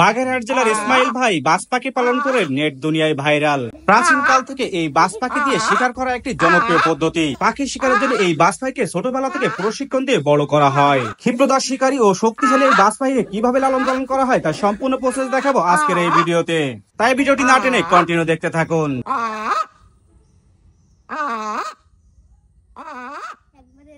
বাগেরহাট জেলার ইসমাইল ভাই বাজ পাখি পালন করে নেট দুনিয়ায় ভাইরাল। প্রাচীন কাল থেকে এই বাজ পাখি দিয়ে শিকার করা একটি জনপ্রিয় পদ্ধতি। পাখি শিকারের জন্য এই বাজ পাখিকে ছোটবেলা থেকে প্রশিক্ষণ দিয়ে বড় করা হয়। ক্ষিপ্রদার শিকারী ও শক্তিশালী এই বাজ পাখিকে কিভাবে লালন পালন করা হয় তার সম্পূর্ণ প্রসেস দেখাবো আজকের এই ভিডিওতে, তাই ভিডিওটি না টেনে কন্টিনিউ দেখতে থাকুন।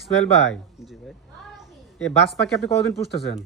ইসমাইল ভাই, জি ভাই, এই বাজ পাখি আপনি কতদিন পুষতেছেন?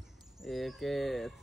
একে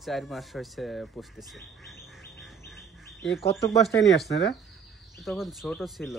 4 মাস হয়েছে পুষতেছে। এই কত বয়স থেকে নিয়ে আসছেন রে? তখন ছোট ছিল,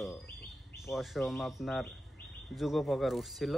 পশম আপনার যুগ প্রকার উঠছিল।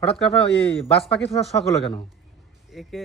হঠাৎ করে আপনার এই বাজ পাখি পোষার শখ হলো কেন? একে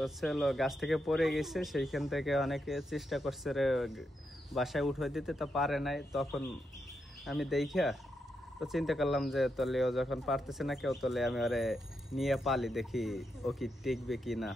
হচ্ছে গাছ থেকে পড়ে গেছে, সেইখান থেকে অনেকে চেষ্টা করছে রে বাসায় উঠে দিতে, তা পারে নাই। তখন আমি দেখা তো চিন্তা করলাম যে তলে ও যখন পারতেছে না কেউ, তলে আমি ওরে নিয়ে পালি, দেখি ও কি টিকবে কি না।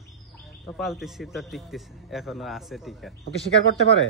তো পালতেছি, তো টিকতেছে, এখনো আছে টিকা। ওকে শিকার করতে পারে?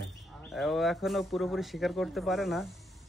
ও এখনো পুরোপুরি শিকার করতে পারে না,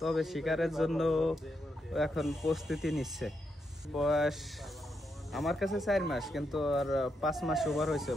তবে শিকারের জন্য ও এখন প্রস্তুতি নিচ্ছে। বয়স আমার কাছে 4 মাস, কিন্তু আর 5 মাস ওভার হয়েছে।